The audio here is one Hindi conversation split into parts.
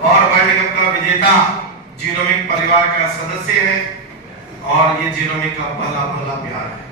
और वर्ल्ड कप का विजेता जीनोमिक परिवार का सदस्य है और ये जीनोमिक का पहला पहला प्यार है।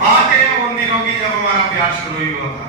बात है उन दिनों की जब हमारा प्यार शुरू ही हुआ था।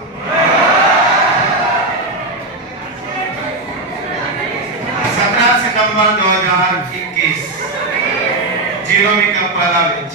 17 सितंबर 2021 जीनोमिक का पहला मैच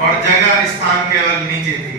और जगह स्थान केवल नीचे थी।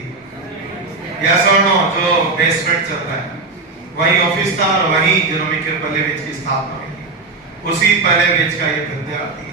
यस और नो, जो बेसमेंट चल रहा है वही ऑफिस था और वही जीनोमिक के पहले बैच की स्थापना हुई। उसी पहले बैच का ये विद्यार्थी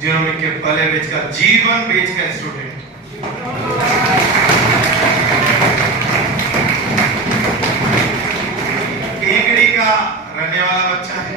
जीनोमिक के पहले बैच का जीवन बैच का स्टूडेंट। केकड़ी का रहने वाला बच्चा है।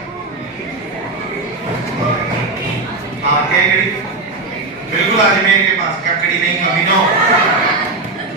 हाँ, केकड़ी बिल्कुल अजमेर के पास, ककड़ी नहीं, कभी नो।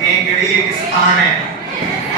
केकड़ी एक स्थान है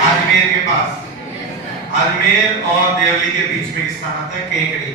अजमेर के पास। अजमेर और देवली के बीच में स्थान आता है केकड़ी।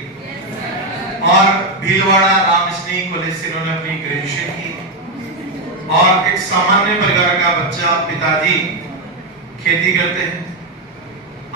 और भीलवाड़ा रामकृष्ण कॉलेज से इन्होंने अपनी ग्रेजुएशन की। और एक सामान्य परिवार का बच्चा, पिताजी खेती करते हैं।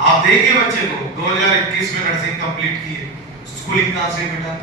आप देखिए बच्चे को 2021 में नर्सिंग कंप्लीट की है। स्कूलिंग कहां से बेटा?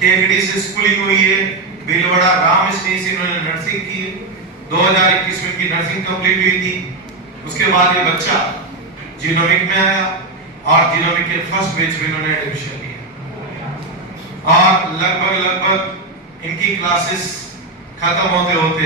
केकड़ी से स्कूलिंग हुई है। भीलवाड़ा रामकृष्ण से इन्होंने नर्सिंग की है। 2021 में की नर्सिंग कंप्लीट हुई थी। उसके बाद ये बच्चा जीनोमिक में आया और जीनोमिक के फर्स्ट बैच में इन्होंने एडमिशन लिया और लगभग इनकी क्लासेस खत्म होते होते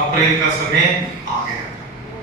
अप्रैल का समय आ गया।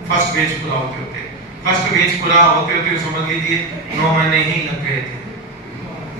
फर्स्ट बैच पूरा होते होते समझ लीजिए 9 महीने ही लग गए थे।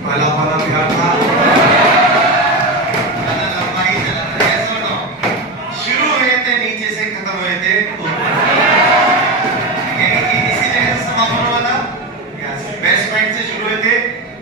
पहला प्यार था। शुरू हुए थे नीचे से, खत्म हुए थे बेसमेंट से शुरू हुए थे,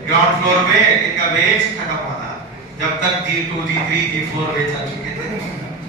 ग्राउंड फ्लोर पे इनका बैच खत्म हुआ था जब तक G2 G3 G4 बैच आ चुके थे।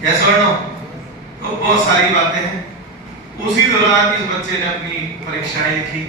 यस और नो? तो बहुत सारी बातें हैं। उसी दौरान इस बच्चे ने अपनी परीक्षाएं लिखी,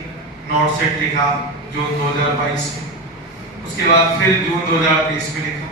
नोट सेट लिखा जून 2022 में। उसके बाद फिर जून 2023 में लिखा।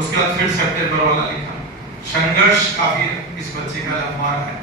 उसके बाद फिर सितंबर वाला लिखा। संघर्ष काफी इस बच्चे का लंबा है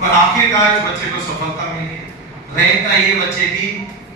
पर आखिरकार इस बच्चे को सफलता मिली है। रैंक आई है बच्चे की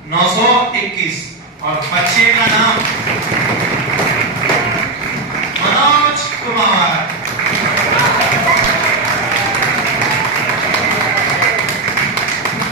921 और बच्चे का नाम मनोज कुमार।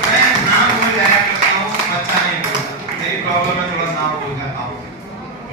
मैं नाम भूल जाया करता हूँ, बच्चा नहीं भूलता। मेरी प्रॉब्लम है, थोड़ा नाम भूल जाता हूँ।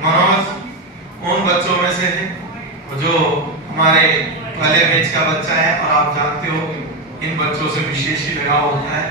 मनोज उन बच्चों में से है जो हमारे पहले बैच का बच्चा है और आप जानते हो इन बच्चों से विशेष ही लगाव होता है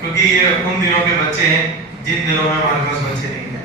क्योंकि ये उन दिनों के बच्चे हैं जिन दिनों में हमारे पास बच्चे नहीं हैं।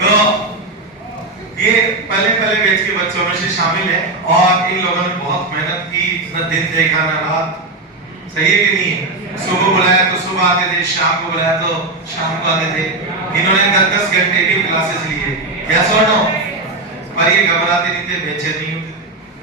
तो ये पहले बैच के बच्चों में से शामिल है और इन लोगों ने बहुत मेहनत की, न दिन देखा न रात। सही है कि नहीं है? सुबह बुलाया तो सुबह आते थे, शाम को बुलाया तो शाम को आते थे। इन्होंने 10-10 घंटे की क्लासेस लिए। यस और नो? पर ये घबराते नहीं थे, बेचैन नहीं होते थे।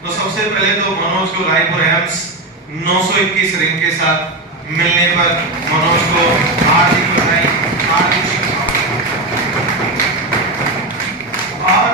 तो सबसे पहले तो मनोज को रायपुर एम्स 921 रैंक के साथ मिलने पर मनोज को हार्दिक बधाई, हार्दिक शुभकामनाएं। और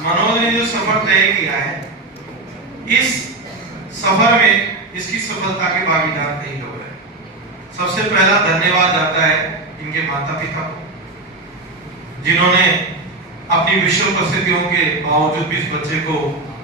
मनोज ने जो सफर तय किया है, इस सफर में इसकी सफलता के भागीदार कई लोग हैं। सबसे पहला धन्यवाद जाता है इनके माता पिता को जिन्होंने अपनी विश्व परिस्थितियों के बावजूद भी इस बच्चे को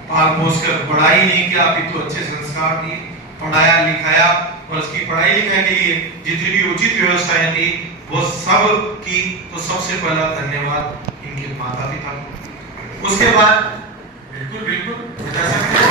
पाल पोस कर बड़ा ही नहीं किया, अपितु अच्छे संस्कार दिए, पढ़ाया लिखाया और उसकी पढ़ाई लिखाई के लिए जितनी भी उचित व्यवस्थाएं थी वो सब की। तो सबसे पहला धन्यवाद इनके माता पिता को। उसके बाद बिल्कुल बता सकते हो।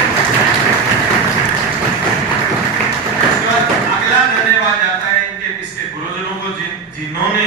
उसके बाद अगला धन्यवाद जाता है इनके इसके गुरुजनों को जिन्होंने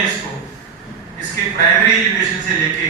इसके प्राइमरी एजुकेशन से लेके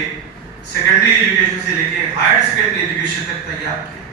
सेकेंडरी एजुकेशन से लेके हायर सेकेंडरी एजुकेशन तक तैयार किया।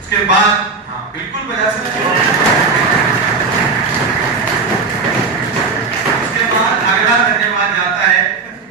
उसके बाद हाँ बिल्कुल बता सकते हो। उसके बाद अगला धन्यवाद जाता है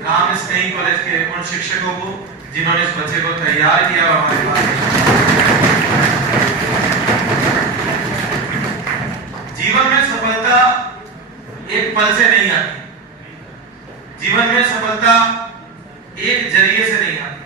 रामकृष्ण कॉलेज के उन शिक्षकों को जिन्होंने इस बच्चे को तैयार किया और हमारे पास। जीवन में सफलता एक पल से नहीं आती। जीवन में सफलता एक जरिए से नहीं आती।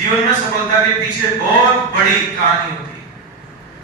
जीवन में सफलता के पीछे बहुत बड़ी कहानी होती है।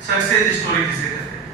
सक्सेस स्टोरी जिसे कहते हैं।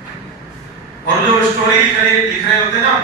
और जो स्टोरी लिख रहे होते हैं ना,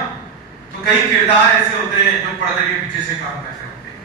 तो कई किरदार ऐसे होते हैं जो पर्दे के पीछे से काम कर रहे होते हैं,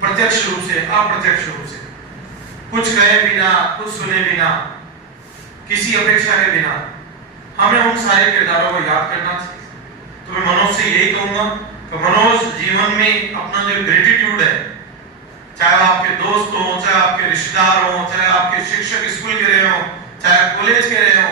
प्रत्यक्ष रूप से अप्रत्यक्ष रूप से, कुछ कहे बिना, कुछ सुने बिना, किसी अपेक्षा के बिना। हमें उन सारे किरदारों को याद करना चाहिए। तो मैं मनोज से यही कहूंगा कि मनोज जीवन में अपना जो ग्रेटिट्यूड है, चाहे आपके दोस्त हो, चाहे आपके रिश्तेदार हो, चाहे आपके शिक्षक स्कूल के रहे हो, चाहे कॉलेज के रहे हो,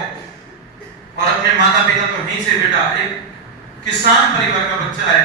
और अपने माता पिता तो नहीं से बेटा एक किसान परिवार का बच्चा है,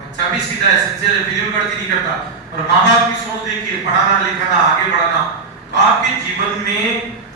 बच्चा भी सीधा है, सिंसियर है, फिजूल खर्ची नहीं करता, और माँ बाप की सोच देखिए, पढ़ाना लिखाना आगे बढ़ाना, तो आपके जीवन में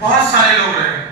बहुत सारे लोग रहे।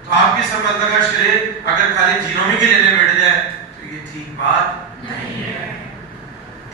तो आपकी सफलता का श्रेय अगर खाली जीनोमी के लेने बैठ जाए तो ये ठीक बात नहीं है।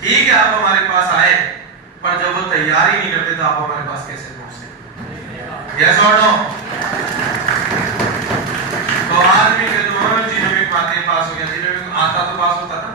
ठीक है, आप हमारे पास आए, पर जब वो तैयारी नहीं करते तो आप हमारे पास कैसे पहुंचते? यस और नो? तो आज भी कह दो जीनोमिक बातें पास हो गया, जीनोमिक आता तो पास होता था,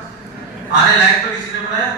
आने लायक तो किसी ने बनाया,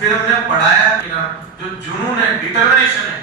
फिर हमने पढ़ाया कि ना जो जुनून है, डिटरमिनेशन है,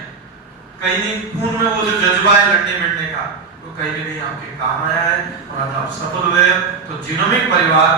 कहीं नहीं खून में वो जो जज्बा है लड़ने मिलने का, तो कहीं ना कहीं आपके काम आया है और आज आप सफल हुए। तो जीनोमिक परिवार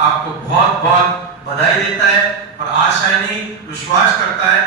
आपको बहुत बहुत बधाई देता है और आशा नहीं विश्वास करता है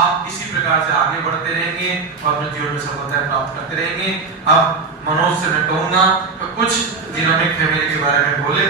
आप इसी प्रकार से आगे बढ़ते रहेंगे और अपने जीवन में सफलता प्राप्त करते रहेंगे। अब मनोज से मैं कहूंगा तो कुछ जीनोमिक फैमिली के बारे में बोले,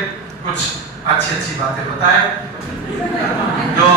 कुछ अच्छी बातें बताए। जो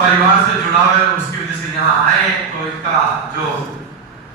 परिवार से जुड़ा हुआ है उसकी वजह से यहाँ आए, तो इनका जो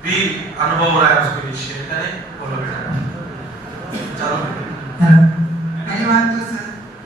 भी अनुभव हो रहा है उसको शेयर करें। बोलो बेटा, चलो। पहली बात तो सर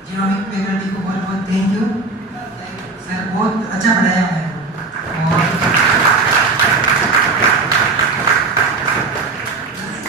जीनोमिक फैकल्टी को बहुत बहुत थैंक यू सर, बहुत अच्छा पढ़ाया है। और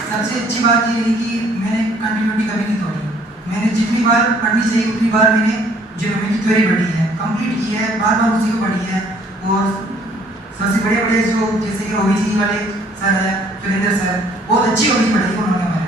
सबसे अच्छी बात ये है कि मैंने कंटिन्यूटी कभी नहीं तोड़ी। मैंने जितनी बार पढ़नी चाहिए उतनी बार मैंने जीनोमिक की थ्योरी पढ़ी है, कंप्लीट की है, बार बार उसी को पढ़ी है। और सबसे बड़े जो जैसे कि ओबीजी वाले सर है, सुरेंद्र सर, बहुत अच्छी ओबीजी पढ़ाई उन्होंने हमारे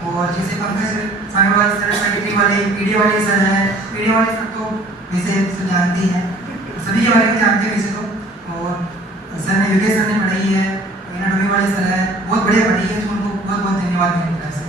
को। और जैसे पंकज सांगवाल सर, साइकिट्री वाले, पीडी वाले सर है, पीडी वाले सर तो वैसे तो जानते हैं, सभी के बारे में जानते हैं वैसे तो। और सर ने योगेश सर ने पढ़ाई है, एनाटॉमी वाले सर है, बहुत बढ़िया पढ़ाई है, तो उनको बहुत बहुत धन्यवाद मेरी तरफ से।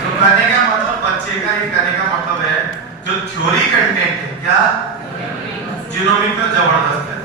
तो कहने का मतलब बच्चे का ये कहने का मतलब है जो थ्योरी कंटेंट है क्या जीनोमिक में जबरदस्त है,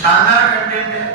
शानदार कंटेंट है।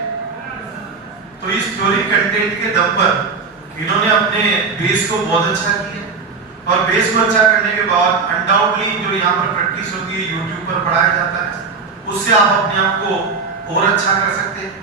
तो इस थ्योरी कंटेंट के दम पर इन्होंने अपने बेस को बहुत अच्छा किया, और बेस को अच्छा करने के बाद अनडाउटली जो यहाँ पर प्रैक्टिस होती है, यूट्यूब पर पढ़ाया जाता है, उससे आप अपने आप को और अच्छा कर सकते हैं।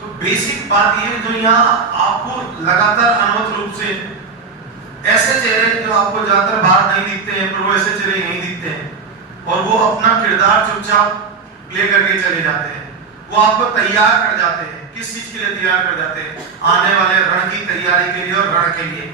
तो बेसिक बात ये जो यहाँ आपको लगातार अनवरत रूप से ऐसे चेहरे जो आपको ज्यादातर बाहर नहीं दिखते हैं, पर वो ऐसे चेहरे यहीं दिखते हैं, और वो अपना किरदार चुपचाप प्ले करके चले जाते हैं, वो आपको तैयार कर जाते हैं। किस चीज के लिए तैयार कर जाते हैं? आने वाले रण की तैयारी के लिए और रण के लिए।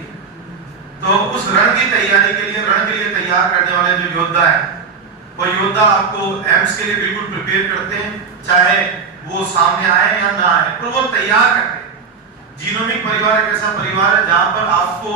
तो उस रण की तैयारी के लिए, रण के लिए तैयार करने वाले जो योद्धा है, वो योद्धा आपको एम्स के लिए बिल्कुल प्रिपेयर करते हैं, चाहे वो सामने आए या ना आए, पर वो तैयार करते हैं। जीनोमिक परिवार एक ऐसा परिवार है जहां पर आपको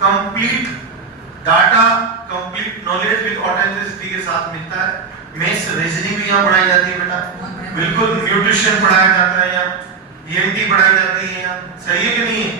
complete data, complete knowledge with authenticity के साथ मिलता है। मैथ्स, रीजनिंग भी यहाँ पढ़ाई जाती है बेटा, बिल्कुल न्यूट्रिशन पढ़ाया जाता है, यहाँ ईएनटी पढ़ाई जाती है, यहाँ सही है कि नहीं है?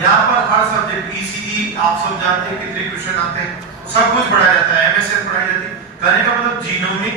यहाँ पर हर सब्जेक्ट, ईसीई आप सब जानते हैं कितने क्वेश्चन आते हैं, सब कुछ पढ़ाया जाता है, एमएसएन पढ़ाई जाती है। कहने का मतलब जीनोमिक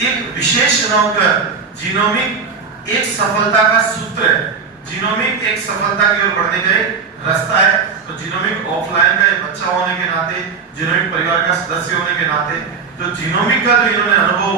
एक विशेष नौकर, जीनोमिक एक सफलता का सूत्र है, जीनोमिक एक सफलता की ओर बढ़ने का एक रास्ता है। तो जीनोमिक ऑफलाइन का एक बच्चा होने के नाते, जीनोमिक परिवार का सदस्य होने के नाते, तो जीनोमिक का जो इन्होंने अनुभव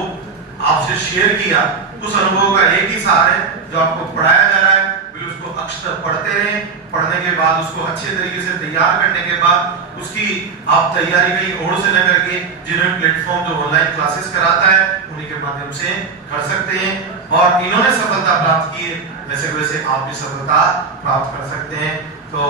आपसे शेयर किया, उस अनुभव का एक ही सार है जो आपको पढ़ाया जा रहा है, फिर उसको अक्षर पढ़ते रहें, पढ़ने के बाद उसको अच्छे तरीके से तैयार करने के बाद उसकी आप तैयारी कहीं और से न करके जिन्होंने प्लेटफॉर्म जो ऑनलाइन क्लासेस कराता है उन्हीं के माध्यम से कर सकते हैं। और इन्होंने सफलता प्राप्त की है, वैसे वैसे आप भी सफलता प्राप्त कर सकते हैं। तो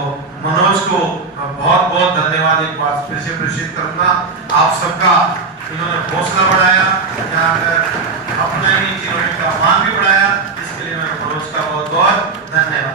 मनोज को बहुत बहुत धन्यवाद एक बार फिर से प्रेषित करूंगा। आप सबका इन्होंने हौसला बढ़ाया, यहाँ पर अपना ही जीवन का मान भी बढ़ाया, इसके लिए मैं मनोज का बहुत बहुत धन्यवाद।